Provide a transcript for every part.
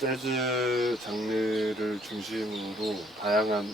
재즈 장르를 중심으로 다양한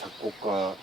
작곡과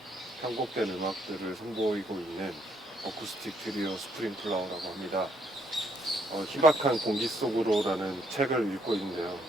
편곡된 음악들을 선보이고 있는 어쿠스틱 트리오 스프링 플라워라고 합니다. 희박한 공기 속으로라는 책을 읽고 있는데요.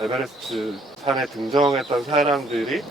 에베레스트 산에 등정했던 사람들이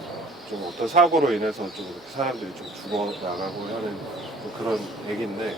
좀 어떤 사고로 인해서 좀 이렇게 사람들이 좀 죽어나가고 하는 좀 그런 얘기인데,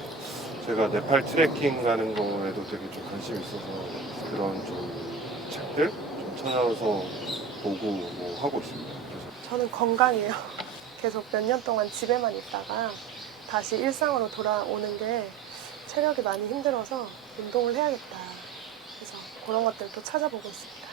제가 네팔 트레킹 가는 거에도 되게 좀 관심이 있어서 그런 좀 책들 좀 찾아서 보고 뭐 하고 있습니다. 그래서 저는 건강이에요. 계속 몇 년 동안 집에만 있다가 다시 일상으로 돌아오는 게 체력이 많이 힘들어서 운동을 해야겠다. 그래서 그런 것들도 찾아보고 있습니다.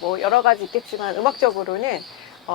뭐 여러 가지 있겠지만 음악적으로는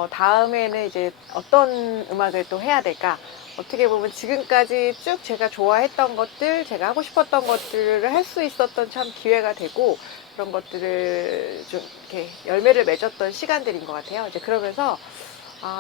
다음에는 이제 어떤 음악을 또 해야 될까? 어떻게 보면 지금까지 쭉 제가 좋아했던 것들, 제가 하고 싶었던 것들을 할 수 있었던 참 기회가 되고, 그런 것들을 좀 이렇게 열매를 맺었던 시간들인 것 같아요. 이제 그러면서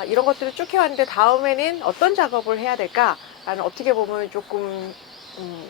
이런 것들을 쭉 해왔는데 다음에는 어떤 작업을 해야 될까라는, 어떻게 보면 조금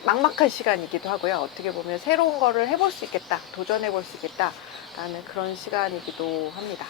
막막한 시간이기도 하고요. 어떻게 보면 새로운 거를 해볼 수 있겠다, 도전해볼 수 있겠다라는 그런 시간이기도 합니다.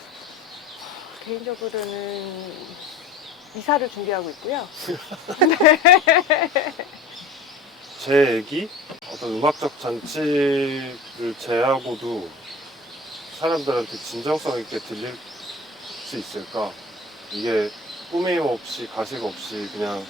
개인적으로는 이사를 준비하고 있고요. 제 얘기, 어떤 음악적 장치를 제하고도 사람들한테 진정성 있게 들릴 수 있을까? 이게 꾸밈 없이 가식 없이 그냥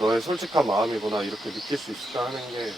너의 솔직한 마음이구나 이렇게 느낄 수 있을까 하는 게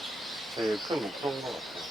제일 큰 목표인 것 같아요.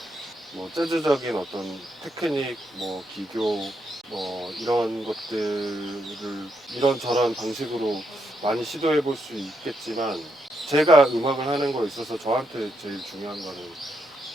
뭐 재즈적인 어떤 테크닉, 뭐 기교, 뭐 이런 것들을 이런저런 방식으로 많이 시도해 볼 수 있겠지만, 제가 음악을 하는 거에 있어서 저한테 제일 중요한 거는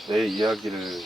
내 이야기를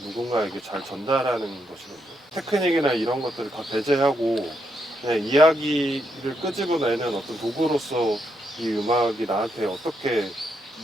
누군가에게 잘 전달하는 것이거든요. 테크닉이나 이런 것들을 다 배제하고 그냥 이야기를 끄집어내는 어떤 도구로서 이 음악이 나한테 어떻게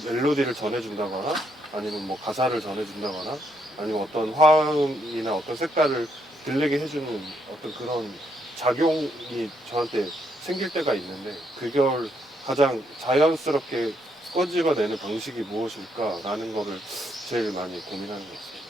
멜로디를 전해준다거나 아니면 뭐 가사를 전해준다거나 아니면 어떤 화음이나 어떤 색깔을 들리게 해주는 어떤 그런 작용이 저한테 생길 때가 있는데, 그걸 가장 자연스럽게 꺼집어내는 방식이 무엇일까라는 거를 제일 많이 고민하는 것 같습니다.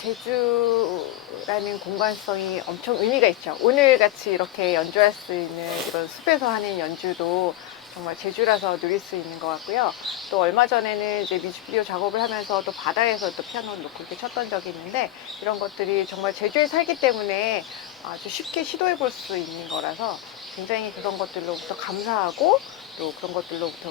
제주라는 공간성이 엄청 의미가 있죠. 오늘같이 이렇게 연주할 수 있는 이런 숲에서 하는 연주도 정말 제주라서 누릴 수 있는 것 같고요. 또 얼마 전에는 이제 뮤직비디오 작업을 하면서 또 바다에서 또 피아노를 놓고 이렇게 쳤던 적이 있는데, 이런 것들이 정말 제주에 살기 때문에 아주 쉽게 시도해 볼 수 있는 거라서 굉장히 그런 것들로부터 감사하고, 또 그런 것들로부터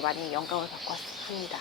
많이 영감을 받고 합니다.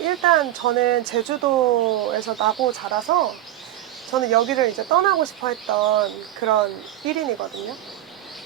일단 저는 제주도에서 나고 자라서 저는 여기를 이제 떠나고 싶어 했던 그런 1인이거든요.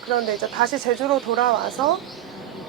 그런데 이제 다시 제주로 돌아와서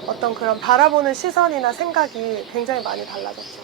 어떤 그런 바라보는 시선이나 생각이 굉장히 많이 달라졌죠.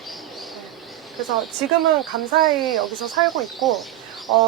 그래서 지금은 감사히 여기서 살고 있고,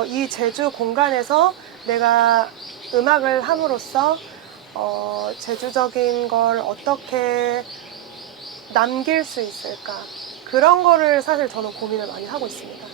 이 제주 공간에서 내가 음악을 함으로써 제주적인 걸 어떻게 남길 수 있을까, 그런 거를 사실 저는 고민을 많이 하고 있습니다.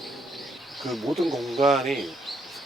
그 모든 공간이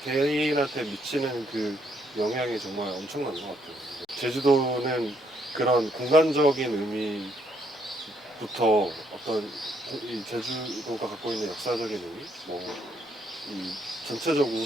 개인한테 미치는 그 영향이 정말 엄청난 것 같아요. 제주도는 그런 공간적인 의미부터 어떤 이 제주도가 갖고 있는 역사적인 의미, 뭐 이 전체적으로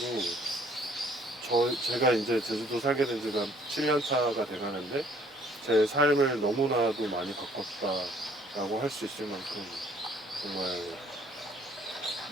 제가 이제 제주도 살게 된 지가 7년 차가 돼가는데 제 삶을 너무나도 많이 바꿨다라고 할 수 있을 만큼 정말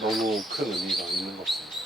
너무 큰 의미가 있는 것 같습니다.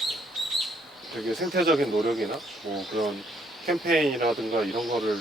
되게 생태적인 노력이나 뭐 그런 캠페인이라든가 이런 거를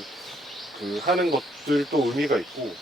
하는 것들도 의미가 있고,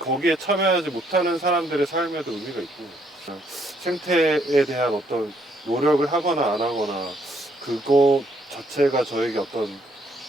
거기에 참여하지 못하는 사람들의 삶에도 의미가 있고, 그냥 생태에 대한 어떤 노력을 하거나 안 하거나 그거 자체가 저에게 어떤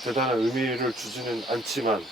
대단한 의미를 주지는 않지만,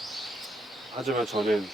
하지만 저는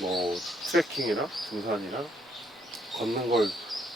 뭐 트레킹이나 등산이나 걷는 걸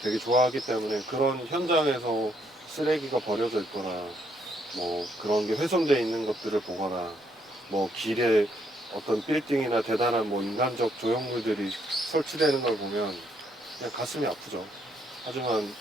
되게 좋아하기 때문에 그런 현장에서 쓰레기가 버려져 있거나 뭐 그런 게 훼손되어 있는 것들을 보거나 뭐 길에 어떤 빌딩이나 대단한 뭐 인간적 조형물들이 설치되는 걸 보면 그냥 가슴이 아프죠. 하지만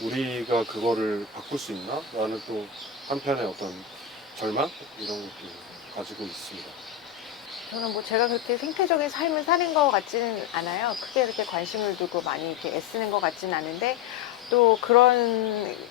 우리가 그거를 바꿀 수 있나? 라는 또 한편의 어떤 절망? 이런 것도 가지고 있습니다. 저는 뭐 제가 그렇게 생태적인 삶을 사는 것 같지는 않아요. 크게 그렇게 관심을 두고 많이 이렇게 애쓰는 것 같지는 않은데, 또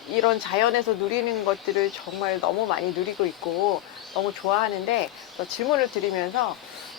이런 자연에서 누리는 것들을 정말 너무 많이 누리고 있고 너무 좋아하는데 또 질문을 드리면서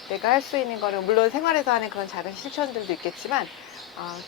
내가 할 수 있는 거는 물론 생활에서 하는 그런 작은 실천들도 있겠지만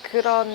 그런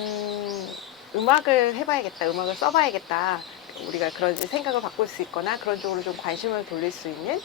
음악을 해봐야겠다, 음악을 써봐야겠다, 우리가 그런 생각을 바꿀 수 있거나 그런 쪽으로 좀 관심을 돌릴 수 있는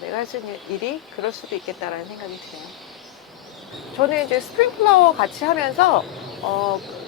내가 할 수 있는 일이 그럴 수도 있겠다라는 생각이 드네요. 저는 이제 스프링플라워 같이 하면서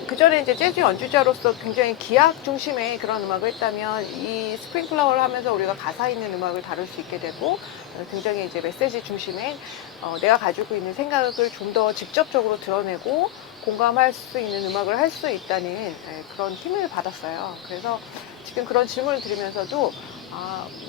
그 전에 이제 재즈 연주자로서 굉장히 기악 중심의 그런 음악을 했다면 이 스프링플라워를 하면서 우리가 가사 있는 음악을 다룰 수 있게 되고 굉장히 이제 메시지 중심의 내가 가지고 있는 생각을 좀 더 직접적으로 드러내고 공감할 수 있는 음악을 할 수 있다는 그런 힘을 받았어요. 그래서 지금 그런 질문을 드리면서도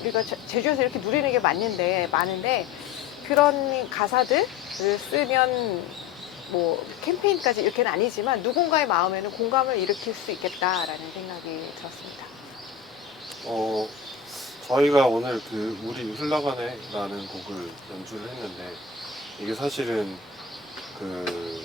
우리가 제주에서 이렇게 누리는 게 많은데 그런 가사들을 쓰면 뭐 캠페인까지 이렇게는 아니지만 누군가의 마음에는 공감을 일으킬 수 있겠다라는 생각이 들었습니다. 저희가 오늘 그 우리 흘러가네라는 곡을 연주를 했는데 이게 사실은 그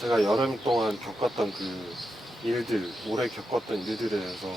제가 여름 동안 겪었던 그 일들, 올해 겪었던 일들에 대해서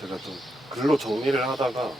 제가 좀 글로 정리를 하다가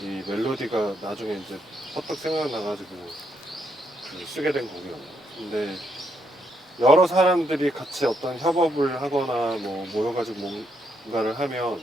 이 멜로디가 나중에 이제 퍼뜩 생각나가지고 그 쓰게 된 곡이었어요. 근데 여러 사람들이 같이 어떤 협업을 하거나 뭐 모여가지고 뭔가를 하면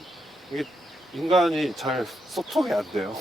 이게 인간이 잘 소통이 안 돼요.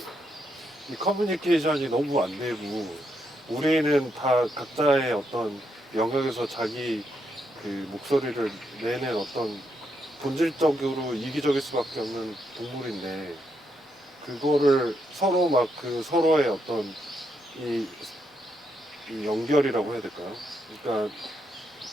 이 커뮤니케이션이 너무 안 되고 우리는 다 각자의 어떤 영역에서 자기 그 목소리를 내는 어떤 본질적으로 이기적일 수밖에 없는 동물인데 그거를 서로 막 그 서로의 어떤 이 연결이라고 해야 될까요? 그러니까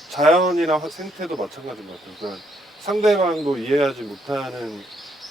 자연이나 생태도 마찬가지인 것 같아요. 그러니까 상대방도 이해하지 못하는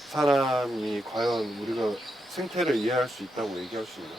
사람이 과연 우리가 생태를 이해할 수 있다고 얘기할 수 있나?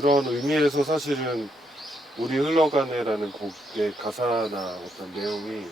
그런 의미에서 사실은 우리 흘러가네라는 곡의 가사나 어떤 내용이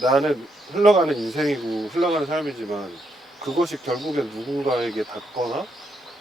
나는 흘러가는 인생이고 흘러가는 삶이지만 그것이 결국엔 누군가에게 닿거나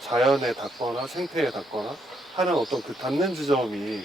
자연에 닿거나 생태에 닿거나 하는 어떤 그 닿는 지점이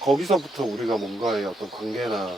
거기서부터 우리가 뭔가의 어떤 관계나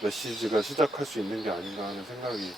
메시지가 시작할 수 있는 게 아닌가 하는 생각이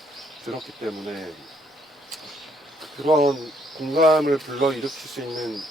들었기 때문에 그런 공감을 불러일으킬 수 있는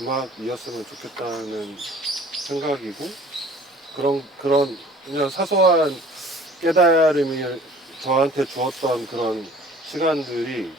음악이었으면 좋겠다는 생각이고 그런 그냥 사소한 깨달음이 저한테 주었던 그런 시간들이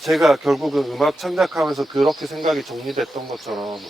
제가 결국은 음악 창작하면서 그렇게 생각이 정리됐던 것처럼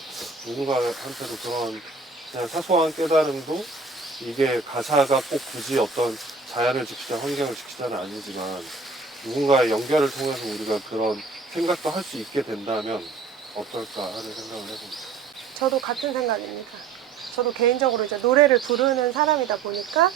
누군가한테도 그런 그냥 사소한 깨달음도 이게 가사가 꼭 굳이 어떤 자연을 지키자 환경을 지키자는 아니지만 누군가의 연결을 통해서 우리가 그런 생각도 할 수 있게 된다면 어떨까 하는 생각을 해봅니다. 저도 같은 생각입니다. 저도 개인적으로 이제 노래를 부르는 사람이다 보니까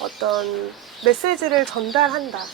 어떤 메시지를 전달한다.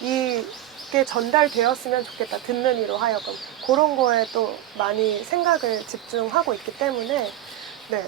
이게 전달되었으면 좋겠다. 듣는 이로 하여금. 그런 거에 또 많이 생각을 집중하고 있기 때문에, 네.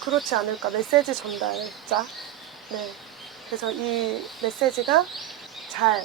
그렇지 않을까. 메시지 전달자. 네. 그래서 이 메시지가 잘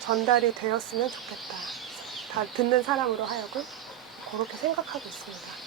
전달이 되었으면 좋겠다. 다 듣는 사람으로 하여금 그렇게 생각하고 있습니다.